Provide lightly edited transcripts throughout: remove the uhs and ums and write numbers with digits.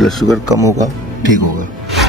Blood sugar कम होगा, ठीक होगा।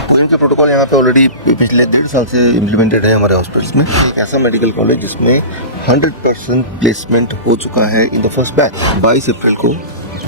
तो इनके प्रोटोकॉल यहाँ पे ऑलरेडी पिछले 1.5 साल से इम्प्लीमेंटेड है हमारे हॉस्पिटल्स में। एक ऐसा मेडिकल कॉलेज जिसमें 100% प्लेसमेंट हो चुका है इन द फर्स्ट बैच। 22 अप्रैल को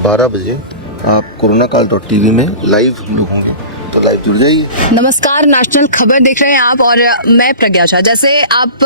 12 बजे आप coronacall.tv में लाइव हम लोग होंगे, तो लाइव जुड़ जाइए। नमस्कार, नेशनल खबर देख रहे हैं आप और मैं प्रज्ञा झा। जैसे आप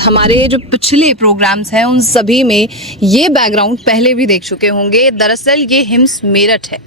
हमारे जो पिछले प्रोग्राम्स हैं उन सभी में ये बैकग्राउंड पहले भी देख चुके होंगे। दरअसल ये हिम्स मेरठ है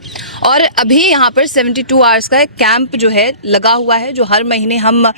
और अभी यहाँ पर 72 आवर्स का एक कैंप जो है लगा हुआ है, जो हर महीने हम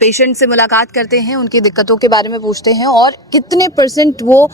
पेशेंट से मुलाकात करते हैं, उनकी दिक्कतों के बारे में पूछते हैं और कितने % वो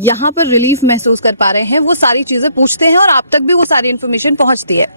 यहाँ पर रिलीफ महसूस कर पा रहे हैं, वो सारी चीज़ें पूछते हैं और आप तक भी वो सारी इन्फॉर्मेशन पहुँचती है।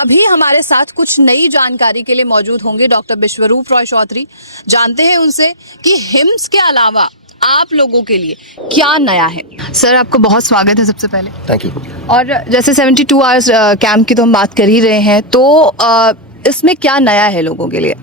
अभी हमारे साथ कुछ नई जानकारी के लिए मौजूद होंगे डॉक्टर विश्वरूप रॉय चौधरी। जानते हैं उनसे कि हिम्स के अलावा आप लोगों के लिए क्या नया है। सर, आपको बहुत स्वागत है सबसे पहले। Thank you. और जैसे 72 आवर्स कैंप की तो हम बात कर ही रहे हैं, तो इसमें क्या नया है लोगों के लिए?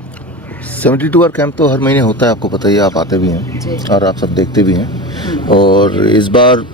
72 आवर कैंप तो हर महीने होता है, आपको पता ही है, आप आते भी हैं और आप सब देखते भी हैं। और इस बार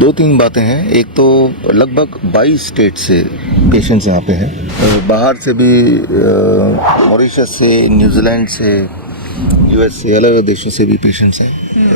2-3 बातें हैं। एक तो लगभग 22 स्टेट से पेशेंट्स यहाँ पे हैं, बाहर से भी, मॉरिशस से, न्यूजीलैंड से, यूएस से, अलग अलग देशों से भी पेशेंट्स हैं।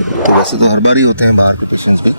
तो वैसे तो हर बार ही होते हैं बाहर के पेशेंट्स पे,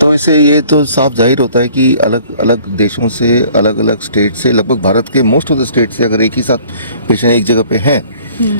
तो इससे ये तो साफ जाहिर होता है कि अलग अलग देशों से, अलग अलग स्टेट से, लगभग भारत के मोस्ट ऑफ द स्टेट से अगर एक ही साथ पेशेंट एक जगह पे हैं,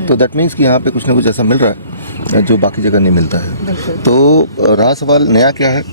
तो दैट मीन्स कि यहाँ पे कुछ ना कुछ ऐसा मिल रहा है जो बाकी जगह नहीं मिलता है। तो रहा सवाल नया क्या है,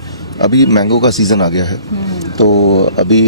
अभी मैंगो का सीज़न आ गया है, तो अभी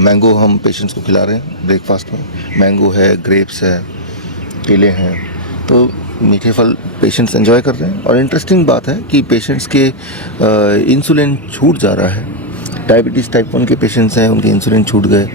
मैंगो हम पेशेंट्स को खिला रहे हैं ब्रेकफास्ट में। मैंगो है, ग्रेप्स है, केले हैं, तो मीठे फल पेशेंट्स एंजॉय कर रहे हैं। और इंटरेस्टिंग बात है कि पेशेंट्स के इंसुलिन छूट जा रहा है। डायबिटीज़ टाइप 1 के पेशेंट्स हैं, उनके इंसुलिन छूट गए,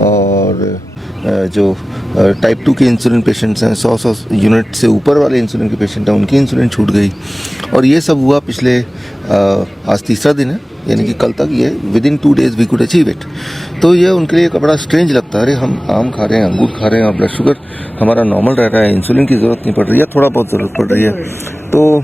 और जो टाइप 2 के इंसुलिन पेशेंट्स हैं, 100 यूनिट से ऊपर वाले इंसुलिन के पेशेंट हैं, उनकी इंसुलिन छूट गई। और ये सब हुआ पिछले आज तीसरा दिन है, यानी कि कल तक ये within 2 days we could achieve it. तो ये उनके लिए एक बड़ा स्ट्रेंज लगता है, अरे हम आम खा रहे हैं, अंगूर खा रहे हैं और ब्लड शुगर हमारा नॉर्मल रह रहा है, इंसुलिन की ज़रूरत नहीं पड़ रही है, थोड़ा बहुत ज़रूरत पड़ रही है। तो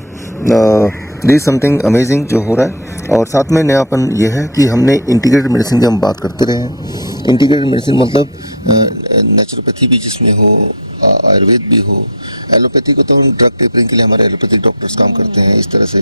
दिस इज समथिंग अमेजिंग जो हो रहा है। और साथ में नयापन ये है कि हमने इंटीग्रेटेड मेडिसिन की हम बात करते रहे हैं। इंटीग्रेटेड मेडिसिन मतलब नेचुरोपैथी भी जिसमें हो, आयुर्वेद भी हो, एलोपैथी को तो हम ड्रग टेपरिंग के लिए हमारे एलोपैथिक डॉक्टर्स काम करते हैं इस तरह से।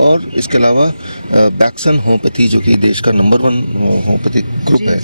और इसके अलावा बैक्सन होम्योपैथी जो कि देश का नंबर 1 होम्योपैथिक ग्रुप है,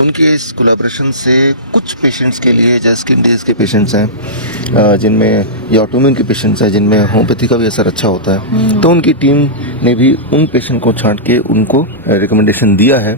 उनके इस कोलैबोरेशन से कुछ पेशेंट्स के लिए, जैसे स्किन डिजीज के पेशेंट्स हैं जिनमें, या ऑटोइम्यून के पेशेंट्स हैं जिनमें होम्योपैथी का भी असर अच्छा होता है, तो उनकी टीम ने भी उन पेशेंट को छांट के उनको रिकमेंडेशन दिया है।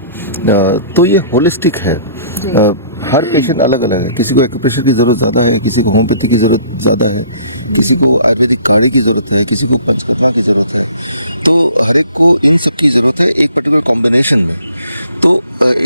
तो ये होलिस्टिक है, हर पेशेंट अलग अलग है। किसी को एक्यूप्रेशर की ज़रूरत ज़्यादा है, किसी को होम्योपैथी की ज़रूरत ज़्यादा है, किसी को आयुर्वेदिक काढ़े की ज़रूरत है, किसी को पंचकर्मा की ज़रूरत है। तो हर एक को इन सब की ज़रूरत है एक पर्टिकुलर कॉम्बिनेशन में। तो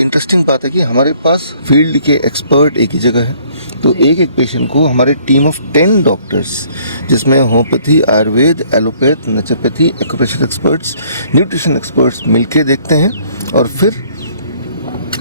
इंटरेस्टिंग बात है कि हमारे पास फील्ड के एक्सपर्ट एक ही जगह है, तो एक एक पेशेंट को हमारे टीम ऑफ 10 डॉक्टर्स, जिसमें homeopathy, Ayurveda, allopath, naturopathy, acupressure experts, nutrition experts मिलके देखते हैं और फिर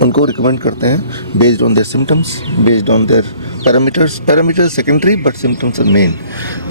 उनको रिकमेंड करते हैं based on their symptoms, based on their parameters secondary but symptoms are main.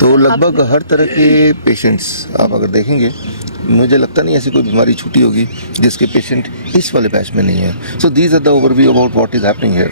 तो लगभग हर तरह के पेशेंट्स आप अगर देखेंगे, मुझे लगता नहीं ऐसी कोई बीमारी छूटी होगी जिसके पेशेंट इस वाले बैच में नहीं है। So these are the overview about what is happening here.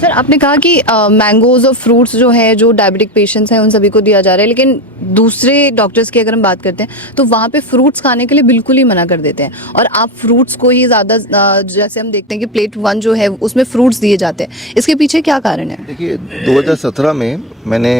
Sir, आपने कहा कि मैंगोज और फ्रूट्स जो है, जो डायबिटिक पेशेंट्स हैं उन सभी को दिया जा रहा है, लेकिन दूसरे डॉक्टर्स की अगर हम बात करते हैं तो वहाँ पे फ्रूट्स खाने के लिए बिल्कुल ही मना कर देते हैं और आप फ्रूट्स को ही ज़्यादा, जैसे हम देखते हैं कि प्लेट 1 जो है उसमें फ्रूट्स दिए जाते हैं। इसके पीछे क्या कारण है? देखिए, 2017 में मैंने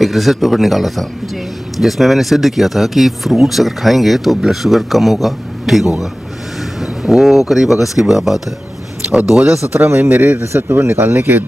एक रिसर्च पेपर निकाला था जिसमें मैंने सिद्ध किया था कि फ्रूट्स अगर खाएंगे तो ब्लड शुगर कम होगा, ठीक होगा। वो करीब अगस्त की बात है। और 2017 में मेरे रिसर्च पेपर निकालने के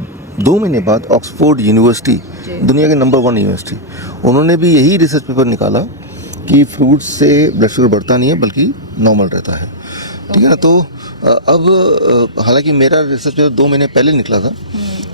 2 महीने बाद ऑक्सफोर्ड यूनिवर्सिटी, दुनिया के नंबर 1 यूनिवर्सिटी, उन्होंने भी यही रिसर्च पेपर निकाला कि फ्रूट्स से ब्लड शुगर बढ़ता नहीं है बल्कि नॉर्मल रहता है। ठीक है ना। तो अब हालांकि मेरा रिसर्च पेपर 2 महीने पहले निकला था,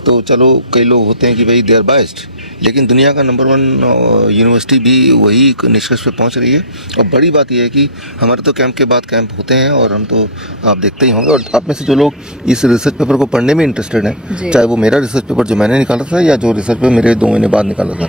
तो चलो कई लोग होते हैं कि भाई दे आर बायस्ड, लेकिन दुनिया का नंबर 1 यूनिवर्सिटी भी वही निष्कर्ष पे पहुंच रही है। और बड़ी बात यह है कि हमारे तो कैंप के बाद कैंप होते हैं और हम तो आप देखते ही होंगे, और आप में से जो लोग इस रिसर्च पेपर को पढ़ने में इंटरेस्टेड हैं, चाहे वो मेरा रिसर्च पेपर जो मैंने निकाला था या जो रिसर्च पेपर मेरे 2 महीने बाद निकाला था,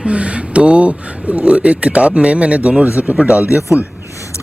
तो एक किताब में मैंने दोनों रिसर्च पेपर डाल दिया फुल।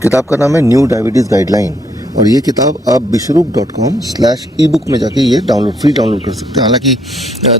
किताब का नाम है न्यू डायबिटीज़ गाइडलाइन और ये किताब आप bishrup.com/ebook में जाके ये फ्री डाउनलोड कर सकते हैं। हालांकि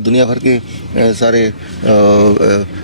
दुनिया भर के सारे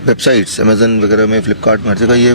वेबसाइट्स अमेजन वगैरह में, फ्लिपकार्ट में, हर जगह ये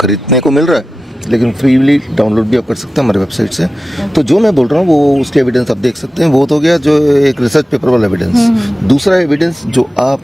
खरीदने को मिल रहा है, लेकिन फ्रीली डाउनलोड भी आप कर सकते हैं हमारे वेबसाइट से। तो जो मैं बोल रहा हूँ वो उसके एविडेंस आप देख सकते हैं। वो तो गया जो एक रिसर्च पेपर वाला एविडेंस। दूसरा एविडेंस जो आप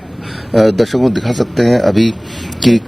दर्शकों को दिखा सकते हैं अभी कि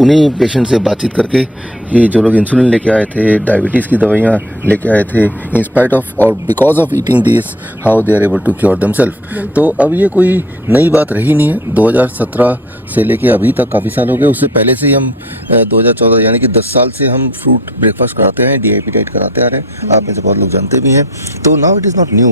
उन्हीं पेशेंट से बातचीत करके कि जो लोग इंसुलिन लेके आए थे, डायबिटीज़ की दवाइयाँ लेके आए थे, इन स्पाइट ऑफ और because of eating this how they are able to cure themselves. तो अब ये कोई नई बात रही नहीं है। 2017 से लेके अभी तक काफ़ी साल हो गए। उससे पहले से ही हम 2014 यानी कि 10 साल से हम फ्रूट ब्रेकफास्ट कराते हैं, DIP डाइट कराते आ रहे हैं। आप में से बहुत लोग जानते भी हैं। तो now it is not new.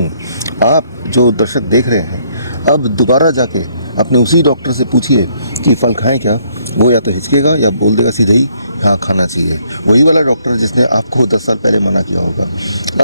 आप जो दर्शक देख रहे हैं, अब दोबारा जाके अपने उसी डॉक्टर से पूछिए कि फल खाएं क्या, वो या तो हिचकेगा या बोल देगा सीधे ही हाँ खाना चाहिए। वही वाला डॉक्टर जिसने आपको 10 साल पहले मना किया होगा।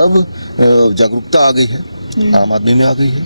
अब जागरूकता आ गई है, आम आदमी में आ गई है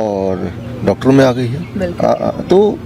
और डॉक्टरों में आ गई है। तो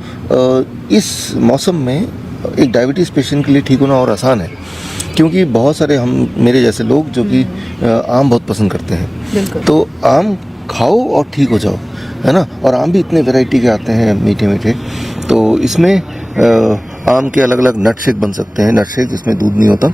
इस मौसम में एक डायबिटीज़ पेशेंट के लिए ठीक होना और आसान है, क्योंकि बहुत सारे हम मेरे जैसे लोग जो कि आम बहुत पसंद करते हैं। तो आम खाओ और ठीक हो जाओ, है ना। और आम भी इतने वैरायटी के आते हैं मीठे मीठे। तो इसमें आम के अलग अलग नट शेक बन सकते हैं। नट शेक जिसमें दूध नहीं होता,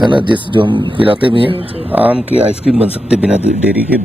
है ना, जो हम पिलाते भी हैं। आम की आइसक्रीम बन सकते हैं बिना डेयरी के,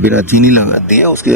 बिना चीनी लगाते हैं। उसके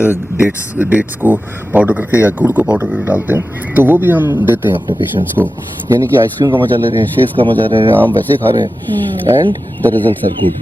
डेट्स को पाउडर करके या गुड़ को पाउडर करके डालते हैं, तो वो भी हम देते हैं अपने पेशेंट्स को। यानी कि आइसक्रीम का मजा ले रहे हैं, शेक्स का मजा ले रहे हैं, आम वैसे खा रहे हैं and the results are good.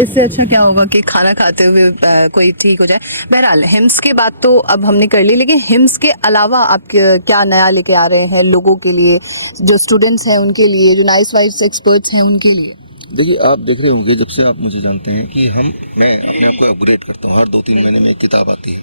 इससे अच्छा क्या होगा कि खाना खाते हुए कोई ठीक हो जाए। बहरहाल हिम्स के बात तो अब हमने कर ली, लेकिन हिम्स के अलावा आप क्या नया लेके आ रहे हैं लोगों के लिए, जो स्टूडेंट्स हैं उनके लिए, जो नाइस वाइज एक्सपर्ट्स हैं उनके लिए? देखिए, आप देख रहे होंगे जब से आप मुझे जानते हैं कि मैं अपने आप को अपग्रेड करता हूँ। हर 2-3 महीने में एक किताब आती है,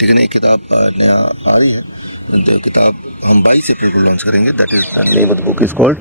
ठीक है ना। एक किताब नया आ रही है। जो किताब हम 22 अप्रैल को लॉन्च करेंगे। That is name of the book is called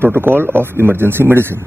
protocol of emergency medicine,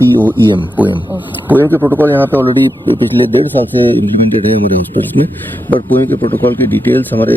POEM। Poem के प्रोटोकॉल यहाँ पे ऑलरेडी पिछले 1.5 साल से इम्प्लीमेंटेड है हमारे हॉस्पिटल्स में, बट पोएम के प्रोटोकॉल की डिटेल्स हमारे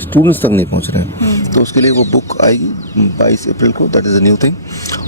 स्टूडेंट्स तक नहीं पहुँच रहे हैं। तो उसके लिए वो बुक आएगी 22 अप्रैल को। That is a new thing.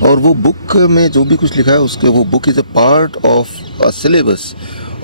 और वो बुक में जो भी कुछ लिखा है उसके, वो book is a part of a syllabus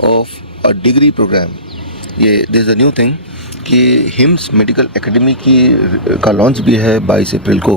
of a degree program. ये this is a new thing कि हिम्स मेडिकल एकेडमी का लॉन्च भी है 22 अप्रैल को।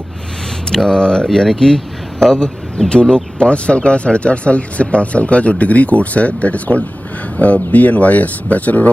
यानी कि अब जो लोग 5 साल का, 4.5 साल से 5 साल का जो डिग्री कोर्स है, that is called BNYS, bachelor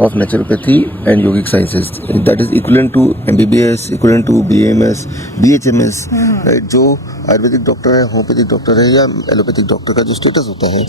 of naturopathy and yogic sciences. That is equivalent to MBBS, equivalent to BAMS, BHMS, right. जो आयुर्वेदिक डॉक्टर है, होम्योपैथिक डॉक्टर है या एलोपैथिक डॉक्टर का जो स्टेटस होता है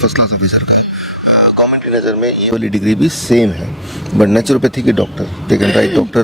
फर्स्ट क्लास ऑफिसर का, गवर्नमेंट की नज़र में ये वाली डिग्री भी सेम है। बट नेचुरोपैथी के doctor, they can write doctor,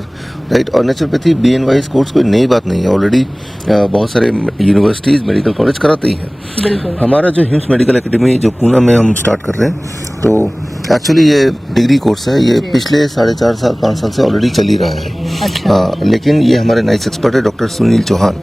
right. और नेचुरोपैथी BNYS कोर्स कोई नई बात नहीं है। ऑलरेडी बहुत सारे यूनिवर्सिटीज़, मेडिकल कॉलेज कराते ही हैं। हमारा जो हिम्स मेडिकल एकेडमी जो पूना में हम स्टार्ट कर रहे हैं, तो एक्चुअली ये डिग्री कोर्स है। ये पिछले 4.5 साल 5 साल से ऑलरेडी चल ही रहा है। अच्छा। हाँ, लेकिन ये हमारे नाइस एक्सपर्ट है डॉक्टर सुनील चौहान,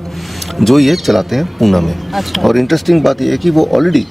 जो ये चलाते हैं पूना में। अच्छा। और इंटरेस्टिंग बात ये है कि वो ऑलरेडी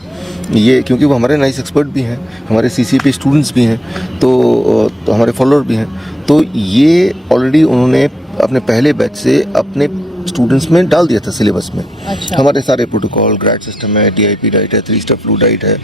ये, क्योंकि वो हमारे नाइस एक्सपर्ट भी हैं, हमारे CCP स्टूडेंट्स भी हैं, तो हमारे फॉलोअर भी हैं, तो ये ऑलरेडी उन्होंने अपने पहले बैच से अपने स्टूडेंट्स में डाल दिया था सिलेबस में। अच्छा। हमारे सारे प्रोटोकॉल, ग्रैड सिस्टम है, DIP डाइट है, 3 स्टेप फ्लू डाइट है,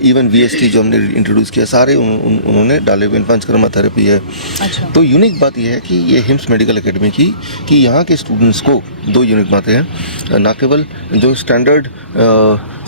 इवन VST जो हमने इंट्रोड्यूस किया, सारे उन्होंने डाले हुए। पंचकर्मा थेरेपी है। अच्छा। तो यूनिक बात यह है कि ये हिम्स मेडिकल एकेडमी की, कि यहाँ के स्टूडेंट्स को 2 यूनिक बातें हैं। ना केवल जो स्टैंडर्ड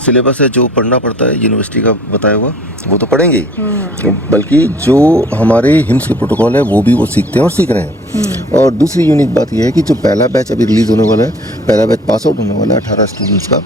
सिलेबस है जो पढ़ना पड़ता है यूनिवर्सिटी का बताया हुआ, वो तो पढ़ेंगे ही, बल्कि जो हमारे हिम्स के प्रोटोकॉल है वो भी वो सीखते हैं और सीख रहे हैं। और दूसरी यूनिक बात यह है कि जो पहला बैच अभी रिलीज होने वाला है, पहला बैच पास आउट होने वाला है 18 स्टूडेंट्स का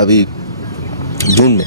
अभी जून में,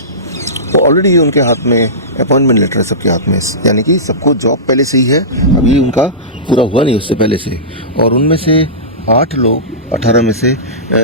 वो ऑलरेडी उनके हाथ में अपॉइंटमेंट लेटर है, सबके हाथ में। यानी कि सबको जॉब पहले से ही है, अभी उनका पूरा हुआ नहीं उससे पहले से। और उनमें से 8 लोग 18 में से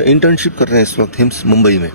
इंटर्नशिप कर रहे हैं इस वक्त हिम्स मुंबई में,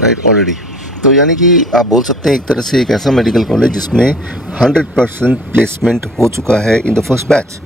राइट, ऑलरेडी। तो यानी कि आप बोल सकते हैं एक तरह से एक ऐसा मेडिकल कॉलेज जिसमें 100% प्लेसमेंट हो चुका है in the first batch,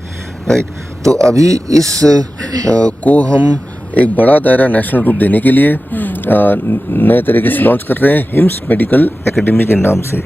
right. तो अभी इस को हम एक बड़ा दायरा नेशनल रूप देने के लिए नए तरीके से लॉन्च कर रहे हैं हिम्स मेडिकल एकेडमी के नाम से।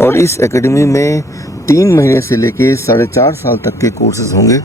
और इस एकेडमी में 3 महीने से लेके 4.5 साल तक के कोर्सेज होंगे।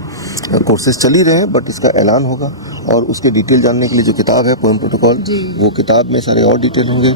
कोर्सेज चल ही रहे हैं, बट इसका ऐलान होगा और उसके डिटेल जानने के लिए जो किताब है पोएम प्रोटोकॉल, वो किताब में सारे और डिटेल होंगे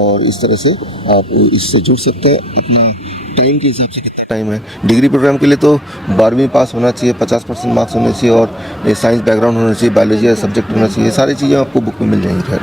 और इस तरह से आप इससे जुड़ सकते हैं। अपना टाइम के हिसाब से कितना टाइम है, डिग्री प्रोग्राम के लिए तो 12वीं पास होना चाहिए, 50% मार्क्स होने चाहिए और साइंस बैकग्राउंड होना चाहिए, बायोलॉजी सब्जेक्ट होना चाहिए, सारी चीज़ें आपको बुक में मिल जाएंगी। खैर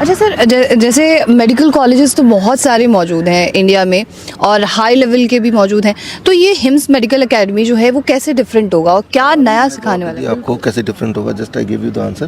अच्छा सर, जैसे मेडिकल कॉलेजेस तो बहुत सारे मौजूद हैं इंडिया में और हाई लेवल के भी मौजूद हैं, तो ये हिम्स मेडिकल एकेडमी जो है वो कैसे डिफरेंट होगा और क्या नया सिखाने वाला है? आपको कैसे डिफरेंट होगा, just I give you the answer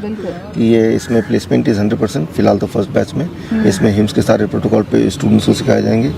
कि ये इसमें प्लेसमेंट इज 100%। फिलहाल तो फर्स्ट बैच में इसमें हिम्स के सारे प्रोटोकॉल पे स्टूडेंट्स को सिखाए जाएंगे,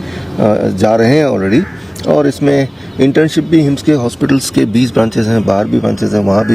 जा रहे हैं ऑलरेडी। और इसमें इंटर्नशिप भी हिम्स के हॉस्पिटल्स के 20 ब्रांचेस हैं, बाहर भी ब्रांचेस हैं, वहाँ भी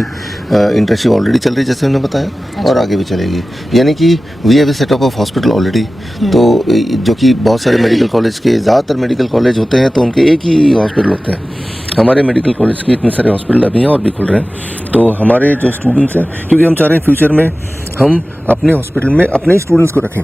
इंटर्नशिप ऑलरेडी चल रही है जैसे उन्होंने बताया, और आगे भी चलेगी। यानी कि we have a setup of hospital already. तो जो कि बहुत सारे मेडिकल कॉलेज के, ज़्यादातर मेडिकल कॉलेज होते हैं तो उनके एक ही हॉस्पिटल होते हैं। हमारे मेडिकल कॉलेज के इतने सारे हॉस्पिटल अभी हैं और भी खुल रहे हैं। तो हमारे जो स्टूडेंट्स हैं, क्योंकि हम चाह रहे हैं फ्यूचर में हम अपने हॉस्पिटल में अपने ही स्टूडेंट्स को रखें।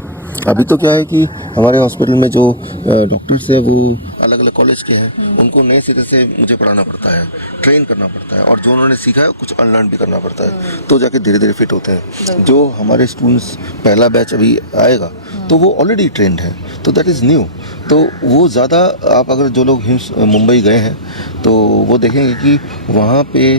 अभी तो क्या है कि हमारे हॉस्पिटल में जो डॉक्टर्स हैं वो अलग अलग कॉलेज के हैं, उनको नए सिरे से मुझे पढ़ाना पड़ता है, ट्रेन करना पड़ता है और जो उन्होंने सीखा है कुछ अनलर्न भी करना पड़ता है, तो जाके धीरे धीरे फिट होते हैं। जो हमारे स्टूडेंट्स पहला बैच अभी आएगा तो वो ऑलरेडी ट्रेंड है, तो दैट इज़ न्यू। तो वो ज़्यादा, आप अगर जो लोग हिम्स मुंबई गए हैं तो वो देखेंगे कि वहाँ पे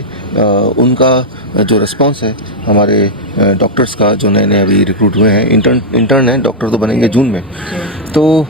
उनका जो रिस्पांस है हमारे डॉक्टर्स का, जो नए नए अभी रिक्रूट हुए हैं, इंटर्न हैं, डॉक्टर तो बनेंगे जून में, तो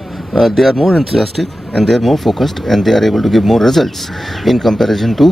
they are more enthusiastic and they are more focused and they are able to give more results in comparison to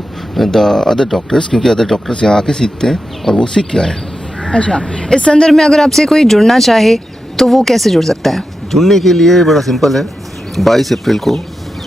the other doctors, क्योंकि अदर डॉक्टर्स यहाँ आके सीखते हैं और वो सीख के आए हैं। अच्छा, इस संदर्भ में अगर आपसे कोई जुड़ना चाहे तो वो कैसे जुड़ सकता है? जुड़ने के लिए बड़ा सिंपल है। 22 अप्रैल को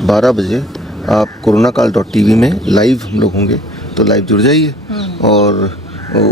12 बजे आप coronakaal.tv में लाइव हम लोग होंगे, तो लाइव जुड़ जाइए और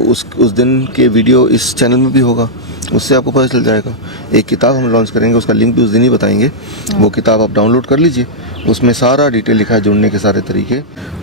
उस दिन के वीडियो इस चैनल में भी होगा, उससे आपको पता चल जाएगा। एक किताब हम लॉन्च करेंगे, उसका लिंक भी उस दिन ही बताएंगे। वो किताब आप डाउनलोड कर लीजिए, उसमें सारा डिटेल लिखा है, जुड़ने के सारे तरीके,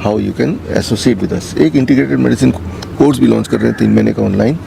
how you can associate with us. एक इंटीग्रेटेड मेडिसिन कोर्स भी लॉन्च कर रहे हैं 3 महीने का online,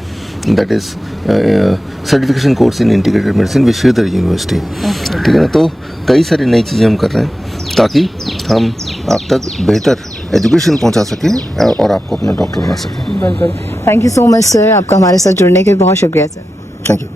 that is certification course in integrated medicine with Shridhar university. ठीक है ना, तो कई सारी नई चीज़ें हम कर रहे हैं ताकि हम आप तक बेहतर एजुकेशन पहुंचा सकें और आपको अपना डॉक्टर बना सकें। बिल्कुल, thank you so much sir, आपका हमारे साथ जुड़ने के लिए बहुत शुक्रिया सर। Thank you.